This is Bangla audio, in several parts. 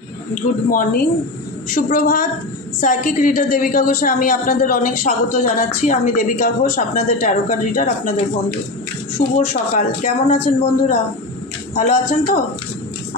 গুড মর্নিং, সুপ্রভাত। সাইকিক রিডার দেবিকা ঘোষে আমি আপনাদের অনেক স্বাগত জানাচ্ছি। আমি দেবিকা ঘোষ, আপনাদের ট্যারো কার্ড রিডার, আপনাদের বন্ধু। শুভ সকাল। কেমন আছেন বন্ধুরা? ভালো আছেন তো?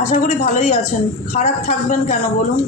আশা করি ভালোই আছেন। খারাপ থাকবেন কেন বলুন?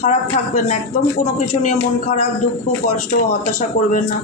খারাপ থাকবেন না, একদম কোনো কিছু নিয়ে মন খারাপ, দুঃখ, কষ্ট, হতাশা করবেন না।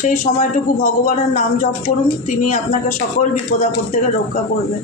সেই সময়টুকু ভগবানের নাম জপ করুন, তিনি আপনাকে সকল বিপদ আপদ থেকে রক্ষা করবেন।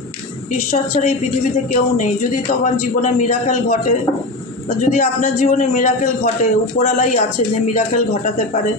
ঈশ্বর ছাড়া এই পৃথিবীতে কেউ নেই। যদি তোমার জীবনে মিরাকেল ঘটে, যদি আপনার জীবনে মিরাকেল ঘটে, উপরালাই আছে যে মিরাকেল ঘটাতে পারে।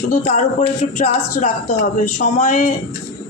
শুধু তার উপর একটু ট্রাস্ট রাখতে হবে। সময়ে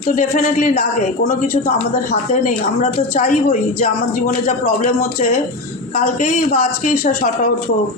তো ডেফিনেটলি লাগে, কোনো কিছু তো আমাদের হাতে নেই। আমরা তো চাইবই যে আমার জীবনে যা প্রবলেম হচ্ছে কালকেই বা আজকেই সে শর্ট আউট হোক।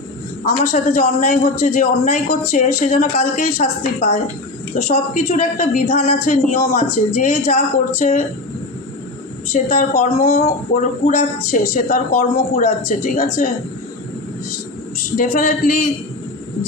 আমার সাথে যে অন্যায় হচ্ছে, যে অন্যায় করছে সে যেন কালকেই শাস্তি পায়। তো সব কিছুর একটা বিধান আছে, নিয়ম আছে। যে যা করছে সে তার কর্ম কুড়াচ্ছে, সে তার কর্ম কুড়াচ্ছে, ঠিক আছে? ডেফিনেটলি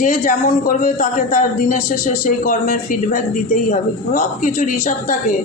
যে যেমন করবে তাকে তার দিনের শেষে সেই কর্মের ফিডব্যাক দিতেই হবে। সব কিছুর হিসাব থাকে,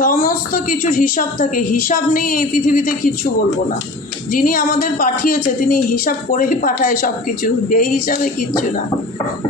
সমস্ত কিছুর হিসাব থাকে। হিসাব নেই এই পৃথিবীতে কিচ্ছু বলবো না। যিনি আমাদের পাঠিয়েছে তিনি হিসাব করেই পাঠায় সব কিছু, এই হিসাবে কিচ্ছু না।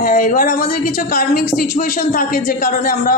হ্যাঁ, এবার আমাদের কিছু কার্মিক সিচুয়েশন থাকে যে কারণে আমরা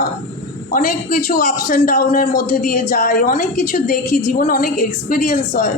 অনেক কিছু আপস অ্যান্ড ডাউনের মধ্যে দিয়ে যাই, অনেক কিছু দেখি, জীবনে অনেক এক্সপিরিয়েন্স হয়,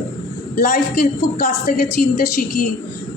লাইফকে খুব কাছ থেকে চিনতে শিখি,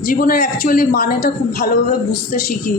জীবনের অ্যাকচুয়ালি মানেটা খুব ভালোভাবে বুঝতে শিখি,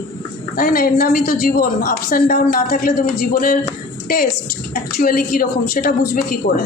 তাই না? এর নামই তো জীবন। আপস অ্যান্ড ডাউন না থাকলে তুমি জীবনের টেস্ট অ্যাকচুয়ালি কীরকম সেটা বুঝবে কী করে,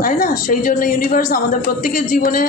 তাই না? সেই জন্য ইউনিভার্স আমাদের প্রত্যেকের জীবনে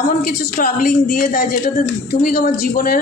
এমন কিছু স্ট্রাগলিং দিয়ে দেয় যেটাতে তুমি তোমার জীবনের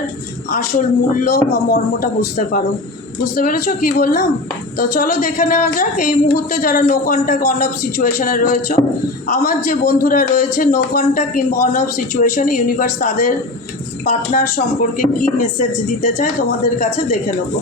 আসল মূল্য বা মর্মটা বুঝতে পারো। বুঝতে পেরেছো কী বললাম? তো চলো দেখে নেওয়া যাক এই মুহূর্তে যারা নো কন্ট্যাক্ট অন অফ সিচুয়েশানে রয়েছে, আমার যে বন্ধুরা রয়েছে নো কন্ট্যাক্ট কিংবা অন অফ সিচুয়েশানে, ইউনিভার্স তাদের পার্টনার সম্পর্কে কী মেসেজ দিতে চায় তোমাদের কাছে দেখে নেবো।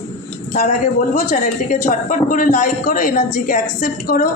তার আগে বলবো চ্যানেলটিকে ঝটপট করে লাইক করো, এনার্জিকে অ্যাকসেপ্ট করো,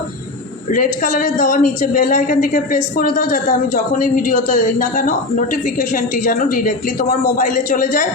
রেড কালারের দেওয়া নিচে বেল আইকনটিকে প্রেস করে দাও যাতে আমি যখনই ভিডিওতে দিই না কেন নোটিফিকেশানটি যেন ডিরেক্টলি তোমার মোবাইলে চলে যায়।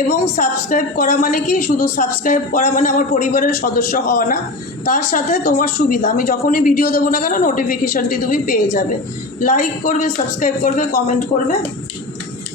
এবং সাবস্ক্রাইব করা মানে কি, শুধু সাবস্ক্রাইব করা মানে আমার পরিবারের সদস্য হওয়া না, তার সাথে তোমার সুবিধা, আমি যখনই ভিডিও দেবো না কেন নোটিফিকেশানটি তুমি পেয়ে যাবে। লাইক করবে, সাবস্ক্রাইব করবে, কমেন্ট করবে,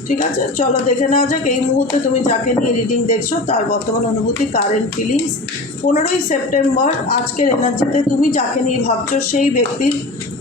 ঠিক আছে? চলো দেখে নেওয়া যাক এই মুহূর্তে তুমি যাকে নিয়ে রিডিং দেখছো তার বর্তমান অনুভূতি, কারেন্ট ফিলিংস। 15ই সেপ্টেম্বর আজকের এনার্জিতে তুমি যাকে নিয়ে ভাবছো সেই ব্যক্তির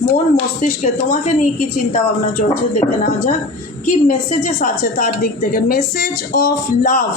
মন মস্তিষ্কে তোমাকে নিয়ে কী চিন্তাভাবনা চলছে দেখে নেওয়া যাক। কী মেসেজেস আছে তার দিক থেকে, মেসেজ অফ লাভ,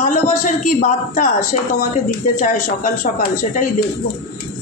ভালোবাসার কি বার্তা সে তোমাকে দিতে চায় সকাল সকাল, সেটাই দেখব।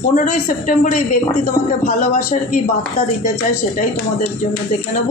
15ই সেপ্টেম্বর এই ব্যক্তি তোমাকে ভালোবাসার কি বার্তা দিতে চায় সেটাই তোমাদের জন্য দেখে নেব।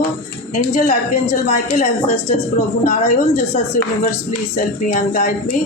এঞ্জেল, আর্কএঞ্জেল মাইকেল, অ্যানসেস্টার্স, প্রভু Narayan, Jesus universe, please help me and guide me.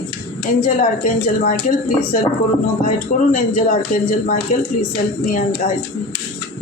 Angel, archangel Michael, please help করুন ও গাইড করুন। Angel, archangel Michael, please help me and guide me.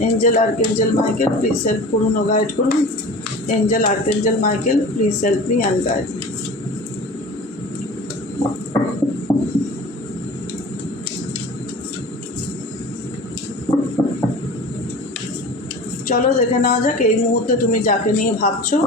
Angel, archangel Michael, please help করুন ও গাইড করুন। Angel, archangel Michael, please help me and guide me. চলো দেখে নেওয়া যাক এই মুহূর্তে তুমি যাকে নিয়ে ভাবছো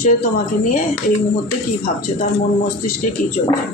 সে তোমাকে নিয়ে এই মুহূর্তে কী ভাবছে, তার মন মস্তিষ্কে কী চলছে।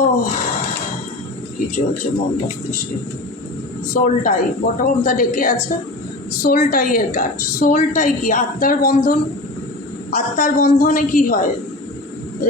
ও কী চলছে মন মস্তিষ্কে। সোলটাই বটম অফ দ্য ডেকে আছে, সোলটাইয়ের কাজ। সোলটাই কি? আত্মার বন্ধন। আত্মার বন্ধনে কি হয়,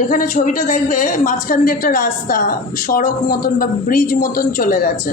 এখানে ছবিটা দেখবে মাঝখান দিয়ে একটা রাস্তা সড়ক মতন বা ব্রিজ মতন চলে গেছে,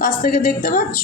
কাছ থেকে দেখতে পাচ্ছ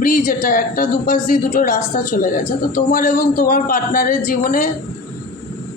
ব্রিজ, এটা একটা দুপাশ দিয়ে দুটো রাস্তা চলে গেছে। তো তোমার এবং তোমার পার্টনারের জীবনে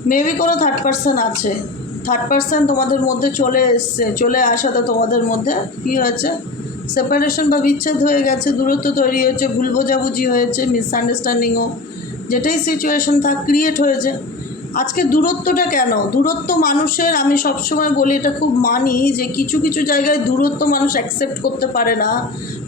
মেবি কোনো থার্ড পার্সন আছে, থার্ড পার্সন তোমাদের মধ্যে চলে এসছে। চলে আসাতে তোমাদের মধ্যে কী হয়েছে, সেপারেশন বা বিচ্ছেদ হয়ে গেছে, দূরত্ব তৈরি হয়েছে, ভুল বোঝাবুঝি হয়েছে, মিসআন্ডারস্ট্যান্ডিংও, যেটাই সিচুয়েশন থাক ক্রিয়েট হয়েছে। আজকে দূরত্বটা কেন? দূরত্ব মানুষের, আমি সবসময় বলি এটা খুব মানি যে কিছু কিছু জায়গায় দূরত্ব মানুষ অ্যাকসেপ্ট করতে পারে না,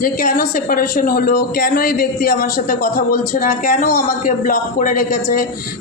যে কেন সেপারেশন হলো, কেন এই ব্যক্তি আমার সাথে কথা বলছে না, কেন আমাকে ব্লক করে রেখেছে,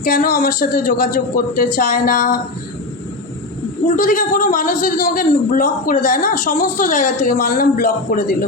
কেন আমার সাথে যোগাযোগ করতে চায় না। উল্টো দিকে কোনো মানুষ যদি তোমাকে ব্লক করে দেয় না, সমস্ত জায়গা থেকে মানলাম ব্লক করে দিল,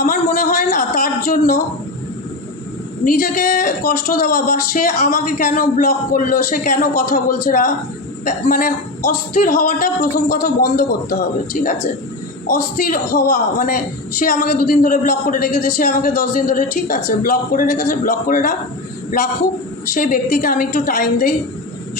আমার মনে হয় না তার জন্য নিজেকে কষ্ট দেওয়া বা সে আমাকে কেন ব্লক করলো, সে কেন কথা বলছে না, মানে অস্থির হওয়াটা প্রথম কথা বন্ধ করতে হবে, ঠিক আছে? অস্থির হওয়া মানে সে আমাকে 2 দিন ধরে ব্লক করে রেখেছে, সে আমাকে 10 দিন ধরে, ঠিক আছে ব্লক করে রেখেছে, ব্লক করে রাখুক। সেই ব্যক্তিকে আমি একটু টাইম দেই।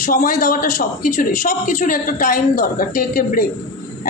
সময় দেওয়াটা সব কিছুরই একটা টাইম দরকার, টেক এ ব্রেক,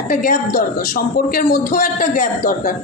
একটা গ্যাপ দরকার, সম্পর্কের মধ্যেও একটা গ্যাপ দরকার।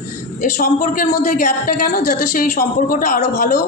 এই সম্পর্কের মধ্যে গ্যাপটা কেন? যাতে সেই সম্পর্কটা আরও ভালো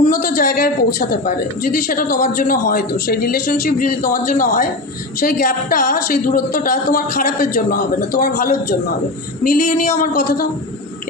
উন্নত জায়গায় পৌঁছাতে পারে। যদি সেটা তোমার জন্য হয়, তো সেই রিলেশনশিপ যদি তোমার জন্য হয়, সেই গ্যাপটা, সেই দূরত্বটা তোমার খারাপের জন্য হবে না, তোমার ভালোর জন্য হবে। মিলিয়ে নিও আমার কথাটা।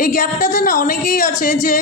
এই গ্যাপটাতে না অনেকেই আছে যে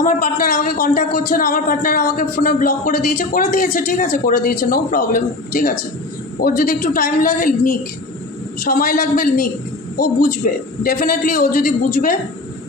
আমার পার্টনার আমাকে কন্ট্যাক্ট করছে না, আমার পার্টনার আমাকে ফোনে ব্লক করে দিয়েছে, ঠিক আছে করে দিয়েছে, নো প্রবলেম, ঠিক আছে। ওর যদি একটু টাইম লাগে নিক, সময় লাগবে নিক, ও বুঝবে ডেফিনেটলি। ও যদি বুঝবে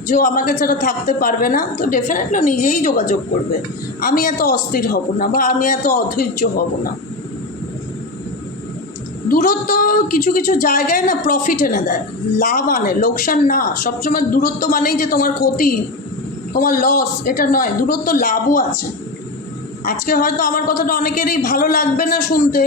যে ও আমাকে ছাড়া থাকতে পারবে না, তো ডেফিনেটলি নিজেই যোগাযোগ করবে। আমি এত অস্থির হব না বা আমি এত অধৈর্য হব না। দূরত্ব কিছু কিছু জায়গায় না প্রফিট এনে দেয়, লাভ আনে, লোকসান না। সবসময় দূরত্ব মানেই যে তোমার ক্ষতি, তোমার লস, এটা নয়। দূরত্ব লাভও আছে। আজকে হয়তো আমার কথাটা অনেকেরই ভালো লাগবে না শুনতে,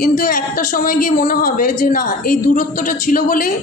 কিন্তু একটা সময় গিয়ে মনে হবে যে না, এই দূরত্বটা ছিল বলেই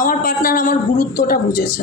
আমার পার্টনার আমার গুরুত্বটা বুঝেছে।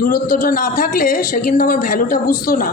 দূরত্বটা না থাকলে সে কিন্তু আমার ভ্যালুটা বুঝতো না,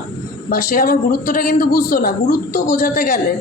বা সে আমার গুরুত্বটা কিন্তু বুঝতো না। গুরুত্ব বোঝাতে গেলে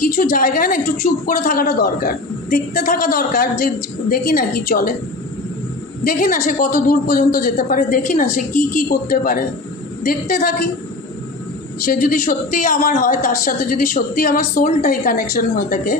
কিছু জায়গায় না একটু চুপ করে থাকাটা দরকার, দেখতে থাকা দরকার, যে দেখি না কি চলে, দেখি না সে কত দূর পর্যন্ত যেতে পারে, দেখি না সে কি করতে পারে, দেখতে থাকি। সে যদি সত্যিই আমার হয়, তার সাথে যদি সত্যিই আমার সোলটাই কানেকশন হয়ে থাকে,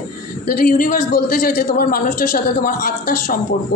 যেটা ইউনিভার্স বলতে চাইছে, তোমার মানুষটার সাথে তোমার আত্মার সম্পর্ক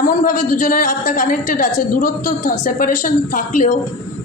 এমনভাবে দুজনের আত্মা কানেক্টেড আছে, দূরত্ব সেপারেশন থাকলেও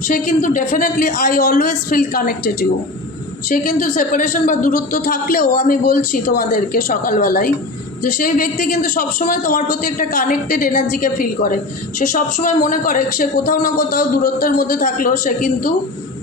সে কিন্তু definitely I always feel connected you. সে কিন্তু সেপারেশন বা দূরত্ব থাকলেও আমি বলছি তোমাদেরকে সকালবেলায় যে সেই ব্যক্তি কিন্তু সবসময় তোমার প্রতি একটা কানেক্টেড এনার্জিকে ফিল করে। সে সবসময় মনে করে সে কোথাও না কোথাও দূরত্বের মধ্যে থাকলেও সে কিন্তু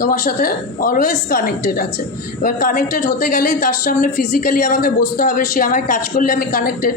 তোমার সাথে অলওয়েজ কানেক্টেড আছে। এবার কানেক্টেড হতে গেলেই তার সামনে ফিজিক্যালি আমাকে বসতে হবে, সে আমায় টাচ করলে আমি কানেক্টেড।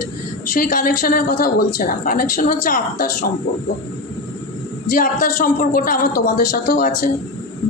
সেই কানেকশানের কথা বলছে না, কানেকশন হচ্ছে আত্মার সম্পর্ক। যে আত্মার সম্পর্কটা আমার তোমাদের সাথেও আছে,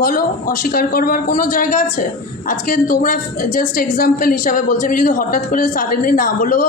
বলো অস্বীকার করবার কোনো জায়গা আছে? আজকে তোমরা জাস্ট এক্সাম্পল হিসাবে বলছি, আমি যদি হঠাৎ করে সাডেনলি না বলেও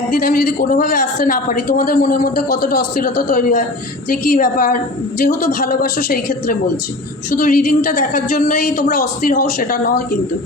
একদিন আমি যদি কোনোভাবে আসতে না পারি, তোমাদের মনের মধ্যে কতটা অস্থিরতা তৈরি হয় যে কী ব্যাপার। যেহেতু ভালোবাসো সেই ক্ষেত্রে বলছি, শুধু রিডিংটা দেখার জন্যই তোমরা অস্থির হও সেটা নয়, কিন্তু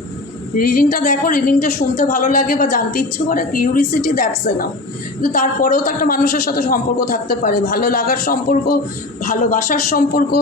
রিডিংটা দেখো, রিডিংটা শুনতে ভালো লাগে বা জানতে ইচ্ছে করে, কিউরিসিটি, দ্যাটস এনাফ। কিন্তু তারপরেও তো একটা মানুষের সাথে সম্পর্ক থাকতে পারে, ভালো লাগার সম্পর্ক, ভালোবাসার সম্পর্ক,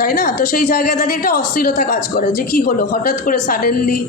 তাই না? তো সেই জায়গায় দাঁড়িয়ে একটা অস্থিরতা কাজ করে যে কী হলো, হঠাৎ করে সাডেনলি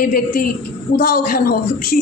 এই ব্যক্তি উধাও কেন, কী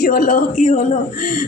হলো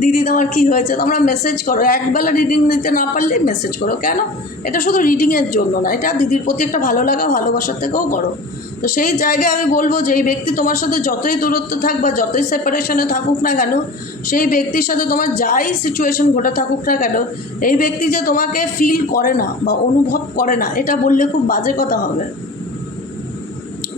দিদি তোমার কী হয়েছে? তোমরা মেসেজ করো, একবেলা রিডিং নিতে না পারলে মেসেজ করো। কেন? এটা শুধু রিডিংয়ের জন্য না, এটা দিদির প্রতি একটা ভালো লাগা, ভালোবাসার থেকেও করো। তো সেই জায়গায় আমি বলবো যে এই ব্যক্তি তোমার সাথে যতই দূরত্ব থাক বা যতই সেপারেশনে থাকুক না কেন, সেই ব্যক্তির সাথে তোমার যাই সিচুয়েশন ঘটে থাকুক না কেন, এই ব্যক্তি যে তোমাকে ফিল করে না বা অনুভব করে না, এটা বললে খুব বাজে কথা হবে।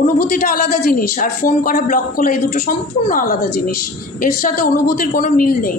অনুভূতিটা আলাদা জিনিস, আর ফোন করা, ব্লক খোলা, এই দুটো সম্পূর্ণ আলাদা জিনিস। এর সাথে অনুভূতির কোনো মিল নেই।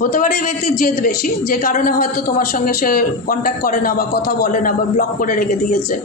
হতে পারে এই ব্যক্তির জেদ বেশি, যে কারণে হয়তো তোমার সঙ্গে সে কন্ট্যাক্ট করে না বা কথা বলে না বা ব্লক করে রেখে দিয়েছে।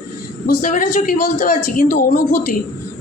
বুঝতে পেরেছো কি বলতে পারছি? কিন্তু অনুভূতি,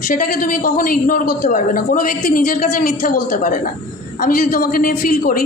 সেটাকে তুমি কখনো ইগনোর করতে পারবে না। কোনো ব্যক্তি নিজের কাছে মিথ্যা বলতে পারে না। আমি যদি তোমাকে নিয়ে ফিল করি,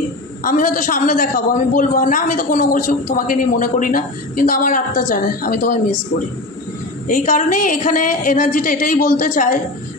আমি হয়তো সামনে দেখাবো, আমি বলবো না আমি তো কোনো কিছু তোমাকে নিয়ে মনে করি না, কিন্তু আমার আত্মা জানে আমি তোমায় মিস করি। এই কারণেই এখানে এনার্জিটা এটাই বলতে চায়।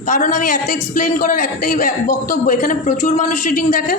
কারণ আমি এত এক্সপ্লেন করার একটাই বক্তব্য, এখানে প্রচুর মানুষ রিডিং দেখে,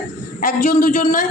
একজন দুজন নয়,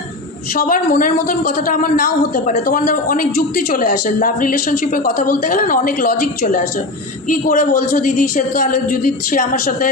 সবার মনের মতন কথাটা আমার নাও হতে পারে। তোমাদের অনেক যুক্তি চলে আসে, লাভ রিলেশনশিপের কথা বলতে গেলে না অনেক লজিক চলে আসে। কী করে বলছো দিদি, সে তাহলে যদি সে আমার সাথে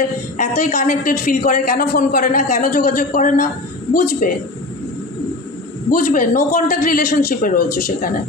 এতই কানেক্টেড ফিল করে, কেন ফোন করে না, কেন যোগাযোগ করে না? বুঝবে নো কন্ট্যাক্ট রিলেশনশিপে রয়েছে। সেখানে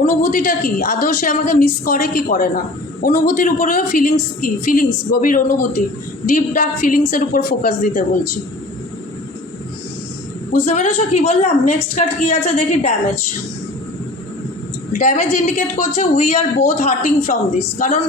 অনুভূতিটা কি, আদৌ সে আমাকে মিস করে কি করে না, অনুভূতির উপরেও ফিলিংস, কি ফিলিংস, গভীর অনুভূতি, ডিপ ডার্ক ফিলিংসের উপর ফোকাস দিতে বলছি। বুঝতে পেরেছো কী বললাম? নেক্সট কার্ড কী আছে দেখি, ড্যামেজ ইন্ডিকেট করছে we are both hurting from this. কারণ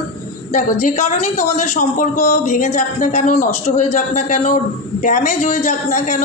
দেখো, যে কারণেই তোমাদের সম্পর্ক ভেঙে যাক না কেন, নষ্ট হয়ে যাক না কেন, ড্যামেজ হয়ে যাক না কেন,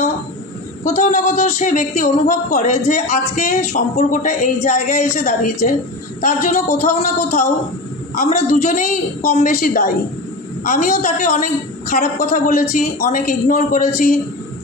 কোথাও না কোথাও সে ব্যক্তি অনুভব করে যে আজকে সম্পর্কটা এই জায়গায় এসে দাঁড়িয়েছে, তার জন্য কোথাও না কোথাও আমরা দুজনেই কম বেশি দায়ী। আমিও তাকে অনেক খারাপ কথা বলেছি, অনেক ইগনোর করেছি,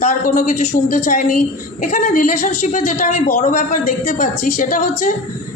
তার কোনো কিছু শুনতে চাইনি। এখানে রিলেশনশিপে যেটা আমি বড় ব্যাপার দেখতে পাচ্ছি সেটা হচ্ছে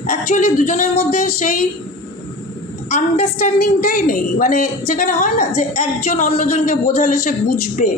অ্যাকচুয়ালি দুজনের মধ্যে সেই আন্ডারস্ট্যান্ডিংটাই নেই। মানে যেখানে হয় না যে একজন অন্যজনকে বোঝালে সে বুঝবে,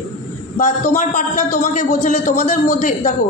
বা তোমার পার্টনার তোমাকে বোঝালে তোমাদের মধ্যে, দেখো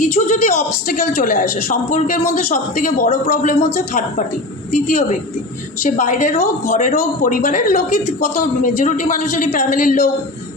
কিছু যদি অবস্টেকেল চলে আসে সম্পর্কের মধ্যে, সবথেকে বড় প্রবলেম হচ্ছে থার্ড পার্টি, তৃতীয় ব্যক্তি। সে বাইরের হোক, ঘরের হোক, পরিবারের লোকই, কত মেজরিটি মানুষেরই ফ্যামিলির লোক,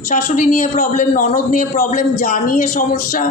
শাশুড়ি নিয়ে প্রবলেম, ননদ নিয়ে প্রবলেম, যা নিয়ে সমস্যা,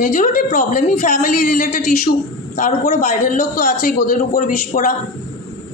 মেজরিটি প্রবলেমই ফ্যামিলি রিলেটেড ইস্যু। তার উপরে বাইরের লোক তো আছেই, গোদের উপর বিষ পোড়া।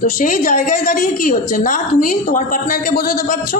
তো সেই জায়গায় দাঁড়িয়ে কি হচ্ছে না, তুমি তোমার পার্টনারকে বোঝাতে পারছো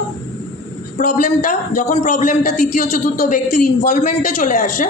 প্রবলেমটা। যখন প্রবলেমটা তৃতীয় চতুর্থ ব্যক্তির ইনভলভমেন্টে চলে আসে,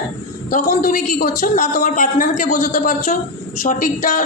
তখন তুমি কি করছো না, তোমার পার্টনারকে বোঝাতে পারছো,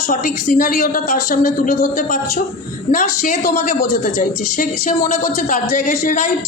সঠিক সিনারিওটা তার সামনে তুলে ধরতে পারছো না। সে তোমাকে বোঝাতে চাইছে, সে মনে করছে তার জায়গায় সে রাইট,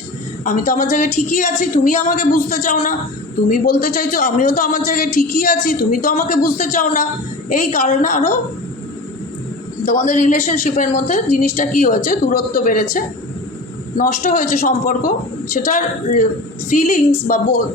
আমি তো আমার জায়গায় ঠিকই আছি, তুমি আমাকে বুঝতে চাও না। তুমি বলতে চাইছো আমিও তো আমার জায়গায় ঠিকই আছি, তুমি তো আমাকে বুঝতে চাও না। এই কারণে আরও তোমাদের রিলেশনশিপের মধ্যে জিনিসটা কী হয়েছে, দূরত্ব বেড়েছে, নষ্ট হয়েছে সম্পর্ক। সেটার ফিলিংস বা বোধ,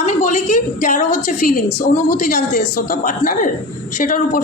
আমি বলি কি ট্যারো হচ্ছে ফিলিংস, অনুভূতি জানতে এসছো তো পার্টনারের, সেটার উপর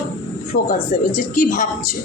ফোকাস দেবে যে কী ভাবছে।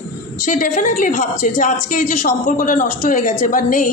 সে ডেফিনেটলি ভাবছে যে আজকে এই যে সম্পর্কটা নষ্ট হয়ে গেছে বা নেই,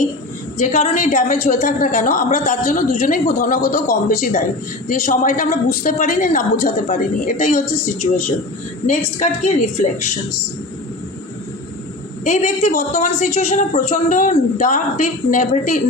যে কারণেই ড্যামেজ হয়ে থাক না কেন, আমরা তার জন্য দুজনেই প্রধানত কম বেশি দায়ী। যে সময়টা আমরা বুঝতে পারিনি, না বোঝাতে পারিনি, এটাই হচ্ছে সিচুয়েশন। নেক্সট কার্ড কি, রিফ্লেকশনস। এই ব্যক্তি বর্তমান সিচুয়েশনে প্রচণ্ড ডার্ক ডিপ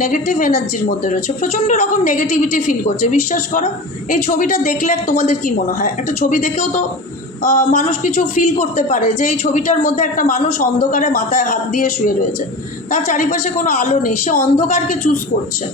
নেগেটিভ এনার্জির মধ্যে রয়েছে, প্রচণ্ড রকম নেগেটিভিটি ফিল করছে। বিশ্বাস করো, এই ছবিটা দেখলে তোমাদের কি মনে হয়, একটা ছবি দেখেও তো মানুষ কিছু ফিল করতে পারে যে এই ছবিটার মধ্যে একটা মানুষ অন্ধকারে মাথায় হাত দিয়ে শুয়ে রয়েছে, তার চারিপাশে কোনো আলো নেই, সে অন্ধকারকে চুজ করছে।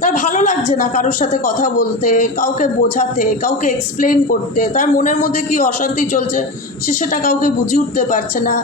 তার ভালো লাগছে না কারোর সাথে কথা বলতে, কাউকে বোঝাতে, কাউকে এক্সপ্লেন করতে, তার মনের মধ্যে কি অশান্তি চলছে সে সেটা কাউকে বুঝে উঠতে পারছে না।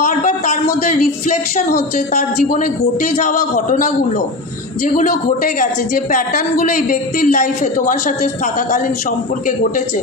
বারবার তার মধ্যে রিফ্লেকশন হচ্ছে তার জীবনে ঘটে যাওয়া ঘটনাগুলো, যেগুলো ঘটে গেছে, যে প্যাটার্নগুলো এই ব্যক্তির লাইফে তোমার সাথে থাকাকালীন সম্পর্কে ঘটেছে।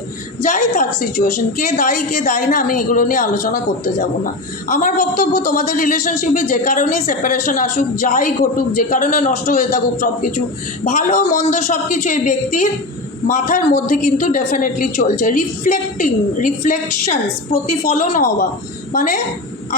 যাই থাক সিচুয়েশন, কে দায়ী কে দায়ী না, আমি এগুলো নিয়ে আলোচনা করতে যাব না। আমার বক্তব্য, তোমাদের রিলেশনশিপে যে কারণেই সেপারেশন আসুক, যাই ঘটুক, যে কারণে নষ্ট হয়ে থাকুক, সব কিছু ভালো মন্দ সব কিছু এই ব্যক্তির মাথার মধ্যে কিন্তু ডেফিনেটলি চলছে। রিফ্লেকশনস, প্রতিফলন হওয়া, মানে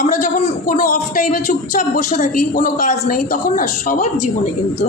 আমরা যখন কোনো অফ টাইমে চুপচাপ বসে থাকি, কোনো কাজ নেই, তখন না সবার জীবনে কিন্তু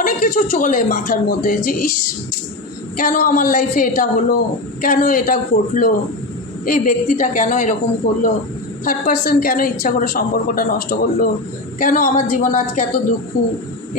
অনেক কিছু চলে মাথার মধ্যে, যে ইস কেন আমার লাইফে এটা হলো, কেন এটা ঘটলো, এই ব্যক্তিটা কেন এরকম করলো, থার্ড পার্সন কেন ইচ্ছা করে সম্পর্কটা নষ্ট করলো, কেন আমার জীবন আজকে এত দুঃখ,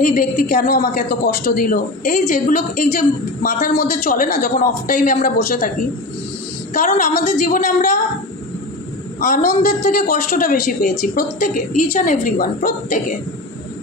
এই ব্যক্তি কেন আমাকে এত কষ্ট দিল। এই যেগুলো, এই যে মাথার মধ্যে চলে না যখন অফ টাইমে আমরা বসে থাকি, কারণ আমাদের জীবনে আমরা আনন্দের থেকে কষ্টটা বেশি পেয়েছি প্রত্যেকে, ইচ অ্যান্ড এভরিওয়ান, প্রত্যেকে।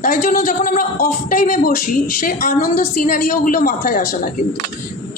তাই জন্য যখন আমরা অফ টাইমে বসি, সেই আনন্দ সিনারিওগুলো মাথায় আসে না, কিন্তু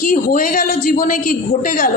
কি হয়ে গেল জীবনে, কি ঘটে গেল,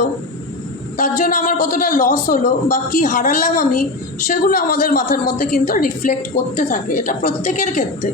তার জন্য আমার কতটা লস হলো বা কি হারালাম আমি, সেগুলো আমাদের মাথার মধ্যে কিন্তু রিফ্লেক্ট করতে থাকে। এটা প্রত্যেকের ক্ষেত্রে,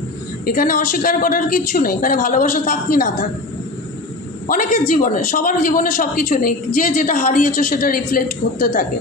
এখানে অস্বীকার করার কিচ্ছু নেই। এখানে ভালোবাসা থাক কি না থাক, অনেকের জীবনে, সবার জীবনে সব কিছু নেই, যে যেটা হারিয়েছে সেটা রিফ্লেক্ট করতে থাকে।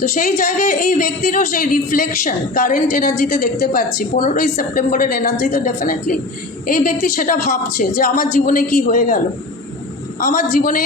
তো সেই জায়গায় এই ব্যক্তিরও সেই রিফ্লেকশন কারেন্ট এনার্জিতে দেখতে পাচ্ছি। 15ই সেপ্টেম্বরের এনার্জিতে ডেফিনেটলি এই ব্যক্তি সেটা ভাবছে যে আমার জীবনে কি হয়ে গেল, আমার জীবনে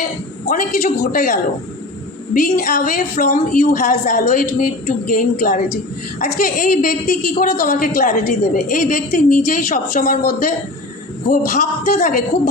অনেক কিছু ঘটে গেল। Being away from you has allowed me to gain clarity. আজকে এই ব্যক্তি কি করে তোমাকে ক্ল্যারিটি দেবে? এই ব্যক্তি নিজেই সবসময়ের মধ্যে ভাবতে থাকে, খুব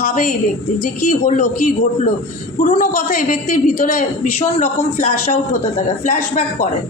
ভাবে এই ব্যক্তি যে কি হলো, কি ঘটলো, পুরনো কথা এই ব্যক্তির ভিতরে ভীষণ রকম ফ্ল্যাশ আউট হতে থাকে, ফ্ল্যাশব্যাক করে।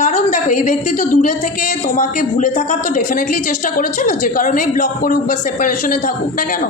কারণ দেখো, এই ব্যক্তি তো দূরে থেকে তোমাকে ভুলে থাকার তো ডেফিনেটলি চেষ্টা করেছিল, যে কারণেই ব্লক করুক বা সেপারেশনে থাকুক না কেন।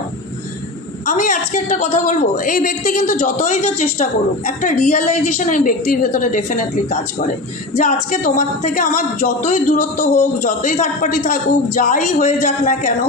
আমি আজকে একটা কথা বলবো, এই ব্যক্তি কিন্তু যতই যা চেষ্টা করুক, একটা রিয়েলাইজেশন এই ব্যক্তির ভেতরে ডেফিনেটলি কাজ করে, যে আজকে তোমার থেকে আমার যতই দূরত্ব হোক, যতই থার্ড পার্টি থাকুক, যাই হয়ে যাক না কেন,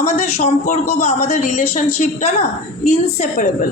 আমাদের সম্পর্ক বা আমাদের রিলেশনশিপটা না ইনসেপারেবল।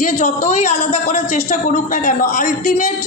যে যতই আলাদা করার চেষ্টা করুক না কেন, আলটিমেট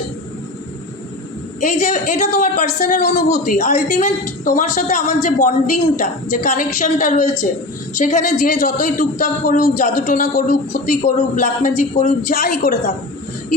এই যে এটা তোমার পার্সোনাল অনুভূতি, আলটিমেট তোমার সাথে আমার যে বন্ডিংটা, যে কানেকশানটা রয়েছে, সেখানে যে যতই টুকটাক করুক, জাদুটোনা করুক, ক্ষতি করুক, ব্ল্যাক ম্যাজিক করুক, যাই করে থাক,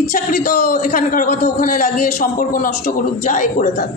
ইচ্ছাকৃত এখানকার কথা ওখানে লাগিয়ে সম্পর্ক নষ্ট করুক, যাই করে থাক,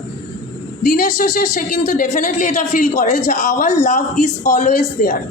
দিনের শেষে সে কিন্তু ডেফিনেটলি এটা ফিল করে যে our love is always there.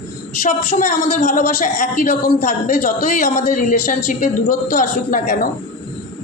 সবসময় আমাদের ভালোবাসা একই রকম থাকবে, যতই আমাদের রিলেশনশিপে দূরত্ব আসুক না কেন।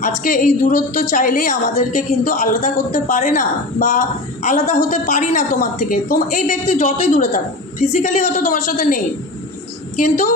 আজকে এই দূরত্ব চাইলেই আমাদেরকে কিন্তু আলাদা করতে পারে না, বা আলাদা হতে পারি না তোমার থেকে। এই ব্যক্তি যতই দূরে থাক, ফিজিক্যালি হয়তো তোমার সাথে নেই, কিন্তু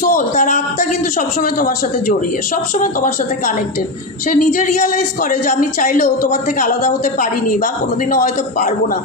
সোল, তার আত্মা কিন্তু সবসময় তোমার সাথে জড়িয়ে, সবসময় তোমার সাথে কানেক্টেড। সে নিজে রিয়ালাইজ করে যে আমি চাইলেও তোমার থেকে আলাদা হতে পারিনি, বা কোনোদিনও হয়তো পারবো না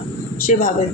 সেভাবে।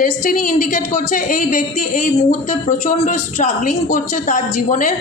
ডেস্টিনি ইন্ডিকেট করছে এই ব্যক্তি এই মুহূর্তে প্রচণ্ড স্ট্রাগলিং করছে তার জীবনের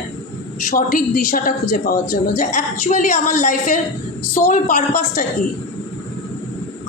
সঠিক দিশাটা খুঁজে পাওয়ার জন্য, যে অ্যাকচুয়ালি আমার লাইফের সোল পারপাসটা কী,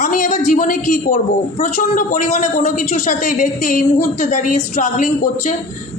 আমি এবার জীবনে কি করব। প্রচণ্ড পরিমাণে কোনো কিছুর সাথে এই ব্যক্তি এই মুহূর্তে দাঁড়িয়ে স্ট্রাগলিং করছে।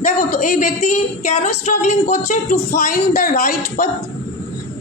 দেখো তো এই ব্যক্তি কেন স্ট্রাগলিং করছে? To find the right path.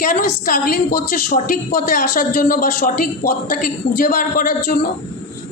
কেন স্ট্রাগলিং করছে? সঠিক পথে আসার জন্য, বা সঠিক পথটাকে খুঁজে বার করার জন্য।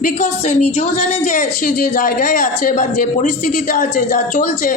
বিকজ সে নিজেও জানে যে সে যে জায়গায় আছে বা যে পরিস্থিতিতে আছে, যা চলছে,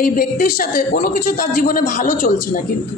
এই ব্যক্তির সাথে কোনো কিছু তার জীবনে ভালো চলছে না। কিন্তু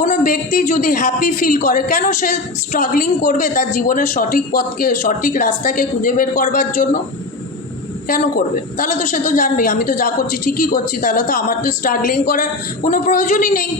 কোনো ব্যক্তি যদি হ্যাপি ফিল করে, কেন সে স্ট্রাগলিং করবে তার জীবনের সঠিক পথকে, সঠিক রাস্তাকে খুঁজে বের করবার জন্য? কেন করবে? তাহলে তো সে তো জানবেই আমি তো যা করছি ঠিকই করছি, তাহলে তো আমার তো স্ট্রাগলিং করার কোনো প্রয়োজনই নেই।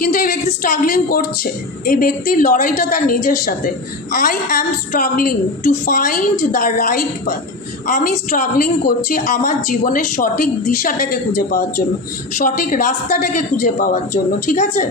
কিন্তু এই ব্যক্তি স্ট্রাগলিং করছে, এই ব্যক্তির লড়াইটা তার নিজের সাথে। I am struggling to find the right path. আমি স্ট্রাগলিং করছি আমার জীবনের সঠিক দিশাটাকে খুঁজে পাওয়ার জন্য, সঠিক রাস্তাটাকে খুঁজে পাওয়ার জন্য। ঠিক আছে?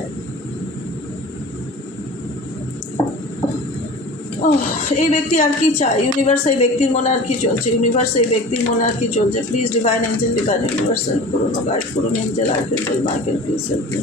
এই ব্যক্তি আর কি চায়? ইউনিভার্স এই ব্যক্তির মনে আর কি চলছে? ইউনিভার্স এই ব্যক্তির মনে আর কি চলছে? Please divine angel, divine universe help করুন, গাইড করুন, angel, archangel Michael, please help me.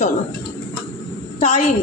চলো, টাইম।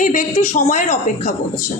এই ব্যক্তি সময়ের অপেক্ষা করছে,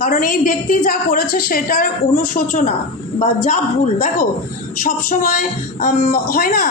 কারণ এই ব্যক্তি যা করেছে সেটার অনুশোচনা বা যা ভুল, দেখো সবসময় হয় না,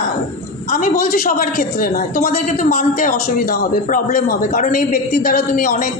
আমি বলছি সবার ক্ষেত্রে নয়, তোমাদেরকে তো মানতে অসুবিধা হবে, প্রবলেম হবে, কারণ এই ব্যক্তির দ্বারা তুমি অনেক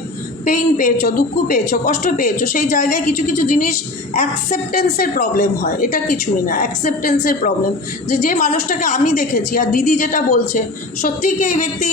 পেইন পেয়েছো, দুঃখ পেয়েছো, কষ্ট পেয়েছো। সেই জায়গায় কিছু কিছু জিনিস অ্যাকসেপ্টেন্সের প্রবলেম হয়, এটা কিছুই না, অ্যাকসেপ্টেন্সের প্রবলেম। যে মানুষটাকে আমি দেখেছি, আর দিদি যেটা বলছে, সত্যিই কি এই ব্যক্তি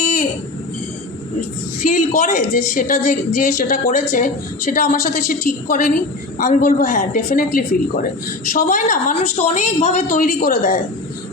ফিল করে যে সেটা যে সেটা করেছে সেটা আমার সাথে সে ঠিক করেনি? আমি বলবো হ্যাঁ, ডেফিনেটলি ফিল করে। সময় না মানুষকে অনেকভাবে তৈরি করে দেয়।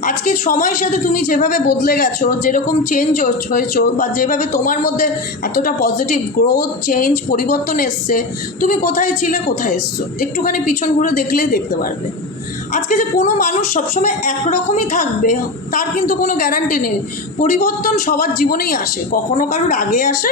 আজকে সময়ের সাথে তুমি যেভাবে বদলে গেছো, যেরকম চেঞ্জ হয়েছো, বা যেভাবে তোমার মধ্যে এতটা পজিটিভ গ্রোথ, চেঞ্জ, পরিবর্তন এসছে, তুমি কোথায় ছিলে, কোথায় এসছো, একটুখানি পিছন ঘুরে দেখলেই দেখতে পারবে। আজকে যে কোনো মানুষ সবসময় একরকমই থাকবে তার কিন্তু কোনো গ্যারান্টি নেই। পরিবর্তন সবার জীবনেই আসে, কখনো কারুর আগে আসে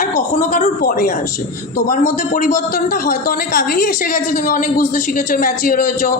আর কখনো কারুর পরে আসে। তোমার মধ্যে পরিবর্তনটা হয়তো অনেক আগেই এসে গেছে, তুমি অনেক বুঝতে শিখেছো, ম্যাচিওর হয়েছো,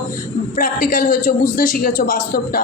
প্র্যাকটিক্যাল হয়েছো, বুঝতে শিখেছো বাস্তবটা।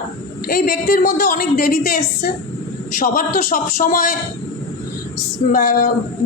এই ব্যক্তির মধ্যে অনেক দেরিতে এসছে। সবার তো সব সময়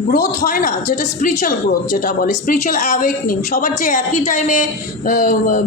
গ্রোথ হয় না, যেটা স্পিরিচুয়াল গ্রোথ যেটা বলে, স্পিরিচুয়াল অ্যাওয়েকনিং, সবার যে একই টাইমে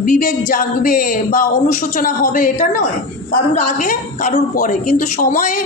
বিবেক জাগবে বা অনুশোচনা হবে এটা নয়, কারুর আগে কারুর পরে। কিন্তু সময়ে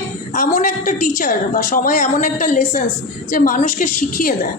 এমন একটা টিচার বা সময়ে এমন একটা লেসেন্স যে মানুষকে শিখিয়ে দেয়।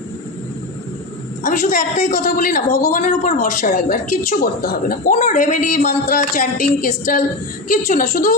আমি শুধু একটাই কথা বলি না, ভগবানের উপর ভরসা রাখবে, আর কিচ্ছু করতে হবে না, কোনো রেমেডি, মন্ত্রা, চ্যান্টিং, ক্রিস্টাল, কিচ্ছু না। শুধু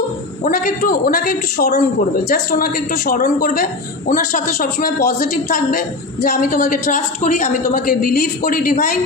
ওনাকে একটু স্মরণ করবে, জাস্ট ওনাকে একটু স্মরণ করবে, ওনার সাথে সবসময় পজিটিভ থাকবে, যে আমি তোমাকে ট্রাস্ট করি, আমি তোমাকে বিলিভ করি ডিভাইন,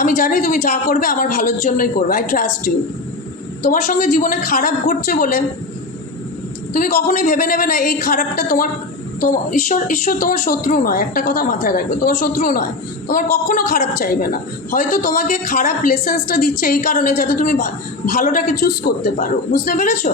আমি জানি তুমি যা করবে আমার ভালোর জন্যই করবে, আই ট্রাস্ট ইউ। তোমার সঙ্গে জীবনে খারাপ ঘটছে বলে তুমি কখনোই ভেবে নেবে না এই খারাপটা তোমার। তো ঈশ্বর তোমার শত্রু নয়, একটা কথা মাথায় রাখবে, তোমার শত্রু নয়, তোমার কখনো খারাপ চাইবে না। হয়তো তোমাকে খারাপ লেসেন্সটা দিচ্ছে এই কারণে যাতে তুমি ভালোটাকে চুজ করতে পারো, বুঝতে পেরেছো?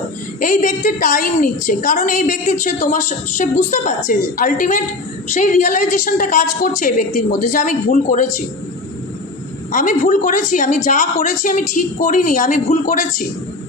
এই ব্যক্তি টাইম নিচ্ছে, কারণ এই ব্যক্তি সে বুঝতে পারছে, আলটিমেট সেই রিয়েলাইজেশনটা কাজ করছে এই ব্যক্তির মধ্যে, যে আমি ভুল করেছি, আমি যা করেছি আমি ঠিক করিনি, আমি ভুল করেছি,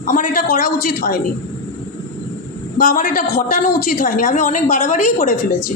আমার এটা করা উচিত হয়নি, বা আমার এটা ঘটানো উচিত হয়নি, আমি অনেক বাড়াবাড়িই করে ফেলেছি।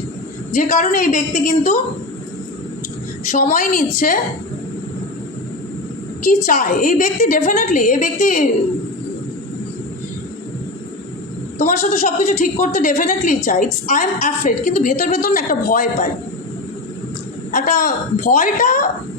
যে কারণে এই ব্যক্তি কিন্তু সময় নিচ্ছে। কি চায় এই ব্যক্তি? ডেফিনেটলি এই ব্যক্তি তোমার সাথে সব কিছু ঠিক করতে ডেফিনেটলি চাই, আই এম অ্যাফ্রেড, কিন্তু ভেতর ভেতর না একটা ভয় পায়। একটা ভয়টা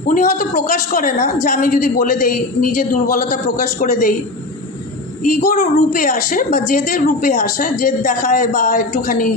উনি হয়তো প্রকাশ করে না, যে আমি যদি বলে দেই, নিজের দুর্বলতা প্রকাশ করে দেই, ইগোর রূপে আসে বা জেদের রূপে আসে, জেদ দেখায় বা একটুখানি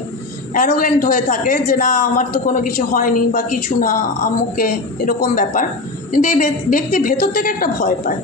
অ্যারোগেন্ট হয়ে থাকে যে না আমার তো কোনো কিছু হয়নি বা কিছু না আম্মুকে, এরকম ব্যাপার। কিন্তু এই ব্যক্তি ভেতর থেকে একটা ভয় পায়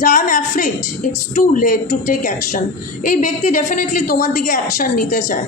যে I am afraid, it's too late to take action. এই ব্যক্তি ডেফিনেটলি তোমার দিকে অ্যাকশান নিতে চায়,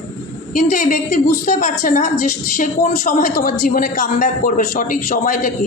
কিন্তু এই ব্যক্তি বুঝতে পারছে না যে সে কোন সময় তোমার জীবনে কামব্যাক করবে, সঠিক সময়টা কি।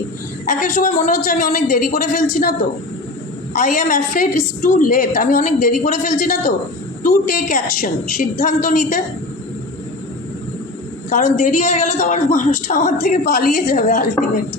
এক এক সময় মনে হচ্ছে আমি অনেক দেরি করে ফেলছি না তো, I am afraid it's too late, আমি অনেক দেরি করে ফেলছি না তো, টু টেক অ্যাকশন, সিদ্ধান্ত নিতে। কারণ দেরি হয়ে গেলে তো আমার মানুষটা আমার থেকে পালিয়ে যাবে আলটিমেট।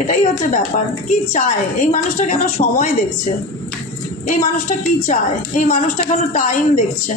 এটাই হচ্ছে ব্যাপার। কি চায় এই মানুষটা, কেন সময় দেখছে এই মানুষটা, কি চায় এই মানুষটা, কেন টাইম দেখছে।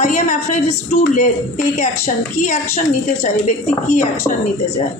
I am afraid is too late, take action. কী অ্যাকশন নিতে চায় এই ব্যক্তি, কী অ্যাকশন নিতে চায়?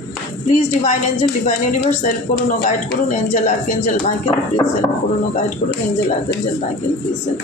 Please divine angel, divine universe help করুন ও গাইড করুন। Angel archangel Michael please help করুন ও গাইড করুন। Angel archangel Michael please help.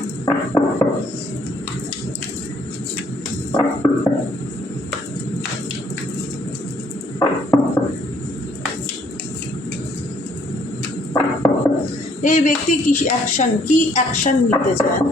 এই ব্যক্তি কি অ্যাকশন নিতে চায়?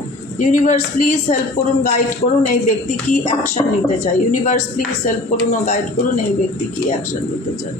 ইউনিভার্স প্লিজ হেল্প করুন, গাইড করুন। এই ব্যক্তি কি অ্যাকশন নিতে চায়? ইউনিভার্স প্লিজ হেল্প করুন ও গাইড করুন। এই ব্যক্তি কি অ্যাকশন নিতে চায়?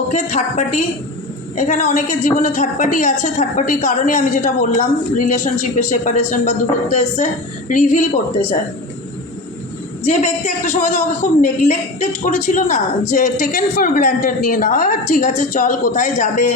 ওকে, থার্ড পার্টি। এখানে অনেকের জীবনে থার্ড পার্টি আছে। থার্ড পার্টির কারণে আমি যেটা বললাম, রিলেশনশিপে সেপারেশন বা দূরত্ব এসে রিভিল করতে চায়। যে ব্যক্তি একটা সময় তোমাকে খুব নেগলেক্টেড করেছিল না, যে টেকেন ফর গ্র্যান্টেড নিয়ে নেওয়া, ঠিক আছে চল কোথায় যাবে,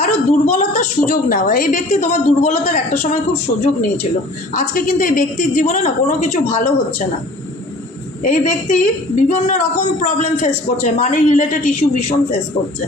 কারো দুর্বলতার সুযোগ নেওয়া। এই ব্যক্তি তোমার দুর্বলতার একটা সময় খুব সুযোগ নিয়েছিল। আজকে কিন্তু এই ব্যক্তির জীবনে না কোনো কিছু ভালো হচ্ছে না। এই ব্যক্তি বিভিন্ন রকম প্রবলেম ফেস করছে, মানি রিলেটেড ইস্যু ভীষণ ফেস করছে।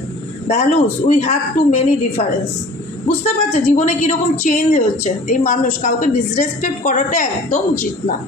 Values, we have to many difference. বুঝতে পারছে জীবনে কীরকম চেঞ্জ হচ্ছে। এই মানুষ, কাউকে ডিসরেসপেক্ট করাটা একদম উচিত না।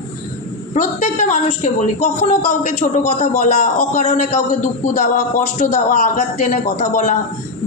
প্রত্যেকটা মানুষকে বলি, কখনো কাউকে ছোট কথা বলা, অকারণে কাউকে দুঃখ দেওয়া, কষ্ট দেওয়া, আঘাত টেনে কথা বলা,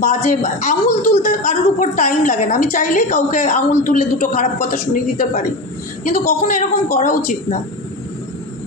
বাজে আঙুল তুলতে কারোর উপর টাইম লাগে না। আমি চাইলেই কাউকে আঙুল তুলে দুটো খারাপ কথা শুনিয়ে দিতে পারি, কিন্তু কখনো এরকম করা উচিত না।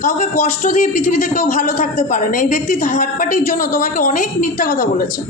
কাউকে কষ্ট দিয়ে পৃথিবীতে কেউ ভালো থাকতে পারে না। এই ব্যক্তি থার্ড পার্টির জন্য তোমাকে অনেক মিথ্যা কথা বলেছে,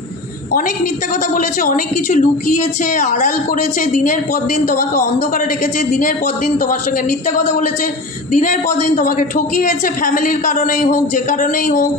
অনেক মিথ্যা কথা বলেছে, অনেক কিছু লুকিয়েছে, আড়াল করেছে, দিনের পর দিন তোমাকে অন্ধকারে রেখেছে, দিনের পর দিন তোমার সঙ্গে মিথ্যা কথা বলেছে, দিনের পর দিন তোমাকে ঠকিয়েছে, ফ্যামিলির কারণেই হোক, যে কারণেই হোক।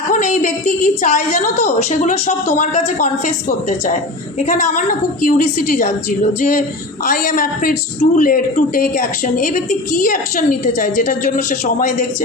এখন এই ব্যক্তি কি চায় জানো তো, সেগুলো সব তোমার কাছে কনফেস করতে চায়। এখানে আমার না খুব কিউরিসিটি জাগছিল যে I am afraid too late to take action. এই ব্যক্তি কী অ্যাকশন নিতে চায় যেটার জন্য সে সময় দেখছে?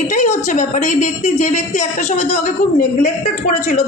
এটাই হচ্ছে ব্যাপার। এই ব্যক্তি, যে ব্যক্তি একটা সময় তোমাকে খুব নেগলেক্টেড করেছিল,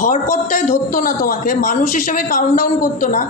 ধরপত্তায় ধরতো না তোমাকে, মানুষ হিসেবে কাউন্ট ডাউন করতো না,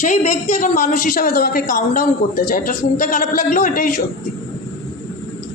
সেই ব্যক্তি এখন মানুষ হিসাবে তোমাকে কাউন্ট ডাউন করতে চায়। এটা শুনতে খারাপ লাগলেও এটাই সত্যি,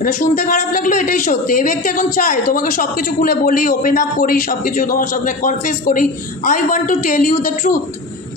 এটা শুনতে খারাপ লাগলো, এটাই সত্যি। এই ব্যক্তি এখন চায় তোমাকে সব কিছু খুলে বলি, ওপেন আপ করি, সব কিছু তোমার সাথে কনফেস করি। I want to tell you the truth.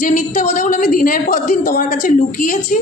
যে মিথ্যা কথাগুলো আমি দিনের পর দিন তোমার কাছে লুকিয়েছি,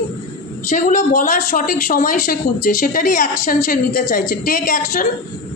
সেগুলো বলার সঠিক সময় সে খুঁজছে, সেটারই অ্যাকশান সে নিতে চাইছে। টেক অ্যাকশন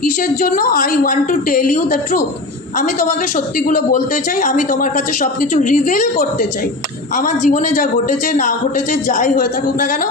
কিসের জন্য? I want to tell you the truth. আমি তোমাকে সত্যিগুলো বলতে চাই, আমি তোমার কাছে সব কিছু রিভিল করতে চাই। আমার জীবনে যা ঘটেছে না ঘটেছে, যাই হয়ে থাকুক না কেন,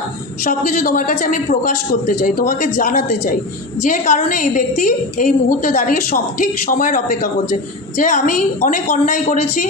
সব কিছু তোমার কাছে আমি প্রকাশ করতে চাই, তোমাকে জানাতে চাই। যে কারণে এই ব্যক্তি এই মুহূর্তে দাঁড়িয়ে সব ঠিক সময়ের অপেক্ষা করছে, যে আমি অনেক অন্যায় করেছি,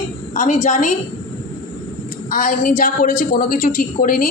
আমি জানি আমি যা করেছি কোনো কিছু ঠিক করিনি,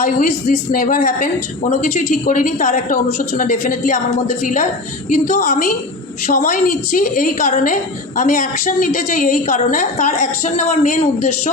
I wish this never happened, কোনো কিছুই ঠিক করিনি, তার একটা অনুশোচনা ডেফিনেটলি আমার মধ্যে ফিল হয়। কিন্তু আমি সময় নিচ্ছি এই কারণে, আমি অ্যাকশান নিতে চাই এই কারণে। তার অ্যাকশান নেওয়ার মেন উদ্দেশ্য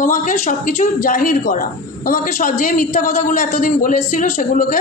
তোমাকে সব কিছু জাহির করা, তোমাকে যে মিথ্যা কথাগুলো এতদিন বলে এসেছিলো সেগুলোকে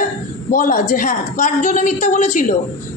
বলা, যে হ্যাঁ কার জন্য মিথ্যা বলেছিল,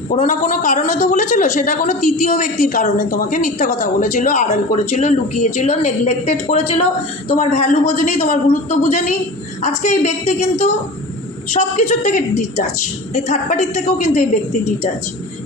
কোনো না কোনো কারণে তো বলেছিল, সেটা কোনো তৃতীয় ব্যক্তির কারণে তোমাকে মিথ্যা কথা বলেছিল, আড়াল করেছিল, লুকিয়েছিল, নেগলেক্টেড করেছিল, তোমার ভ্যালু বোঝেনি, তোমার গুরুত্ব বুঝেনি। আজকে এই ব্যক্তি কিন্তু সব কিছুর থেকে ডিটাচ, এই থার্ড পার্টির থেকেও কিন্তু এই ব্যক্তি ডিটাচ।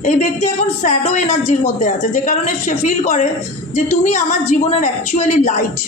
এই ব্যক্তি এখন স্যাডো এনার্জির মধ্যে আছে, যে কারণে সে ফিল করে যে তুমি আমার জীবনের অ্যাকচুয়ালি লাইট।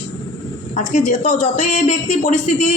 আজকে যতই এই ব্যক্তি পরিস্থিতি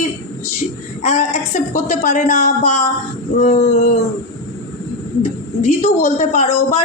অ্যাকসেপ্ট করতে পারে না, বা ভীতু বলতে পারো, বা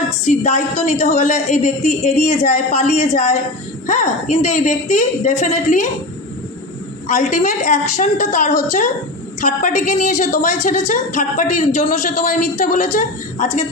দায়িত্ব নিতে হলে এই ব্যক্তি এড়িয়ে যায়, পালিয়ে যায়, হ্যাঁ, কিন্তু এই ব্যক্তি ডেফিনেটলি আলটিমেট অ্যাকশানটা তার হচ্ছে থার্ড পার্টিকে নিয়ে সে তোমায় ছেড়েছে, থার্ড পার্টির জন্য সে তোমায় মিথ্যা বলেছে। আজকে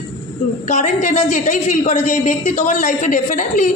কারেন্ট এনার্জি এটাই ফিল করে যে এই ব্যক্তি তোমার লাইফে ডেফিনেটলি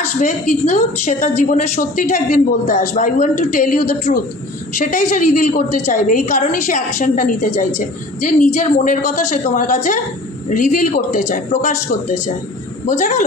আসবে, কিন্তু সে তার জীবনের সত্যিটা একদিন বলতে আসবে। I want to tell you the truth, সেটাই সে রিভিল করতে চাইবে। এই কারণেই সে অ্যাকশনটা নিতে চাইছে, যে নিজের মনের কথা সে তোমার কাছে রিভিল করতে চায়, প্রকাশ করতে চায়। বোঝা গেল?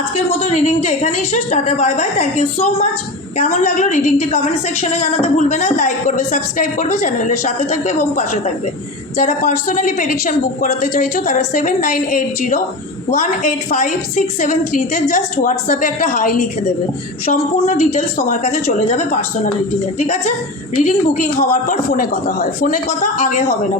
আজকের মতো রিডিংটা এখানেই শেষ। টাটা, bye bye, thank you so much. কেমন লাগলো রিডিংটি কমেন্ট সেকশনে জানাতে ভুলবে না। লাইক করবে, সাবস্ক্রাইব করবে, চ্যানেলের সাথে থাকবে এবং পাশে থাকবে। যারা পার্সোনালি প্রেডিকশন বুক করাতে চাইছো তারা 7980185673-তে জাস্ট হোয়াটসঅ্যাপে একটা হাই লিখে দেবে, সম্পূর্ণ ডিটেলস তোমার কাছে চলে যাবে পার্সোনাল রিডিংয়ে। ঠিক আছে? রিডিং বুকিং হওয়ার পর ফোনে কথা হয়, ফোনে কথা আগে হবে না,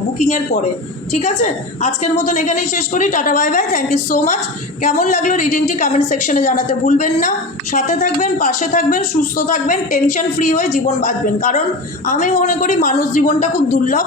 বুকিংয়ের পরে। ঠিক আছে? আজকের মতন এখানেই শেষ করি। টাটা, bye bye, thank you so much. কেমন লাগলো রিডিংটি কমেন্ট সেকশনে জানাতে ভুলবেন না। সাথে থাকবেন, পাশে থাকবেন, সুস্থ থাকবেন, টেনশন ফ্রি হয়ে জীবন বাঁচবেন। কারণ আমি মনে করি মানুষ জীবনটা খুব দুর্লভ,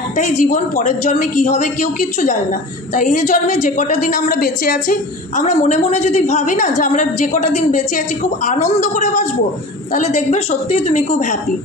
একটাই জীবন, পরের জন্মে কী হবে কেউ কিচ্ছু জানে না। তাই এই জন্মে যে কটা দিন আমরা বেঁচে আছি, আমরা মনে মনে যদি ভাবি না যে আমরা যে কটা দিন বেঁচে আছি খুব আনন্দ করে বাঁচবো, তাহলে দেখবে সত্যিই তুমি খুব হ্যাপি।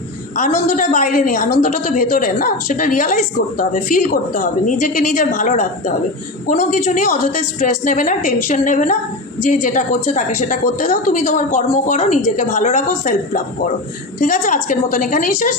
আনন্দটা বাইরে নেই, আনন্দটা তো ভেতরে না, সেটা রিয়ালাইজ করতে হবে, ফিল করতে হবে, নিজেকে নিজের ভালো রাখতে হবে। কোনো কিছু নিয়ে অযথা স্ট্রেস নেবে না, টেনশন নেবে না। যে যেটা করছে তাকে সেটা করতে দাও, তুমি তোমার কর্ম করো, নিজেকে ভালো রাখো, সেলফ লাভ করো। ঠিক আছে? আজকের মতন এখানেই শেষ।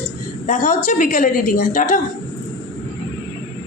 দেখা হচ্ছে বিকেলে রিডিংয়ে। টাটা।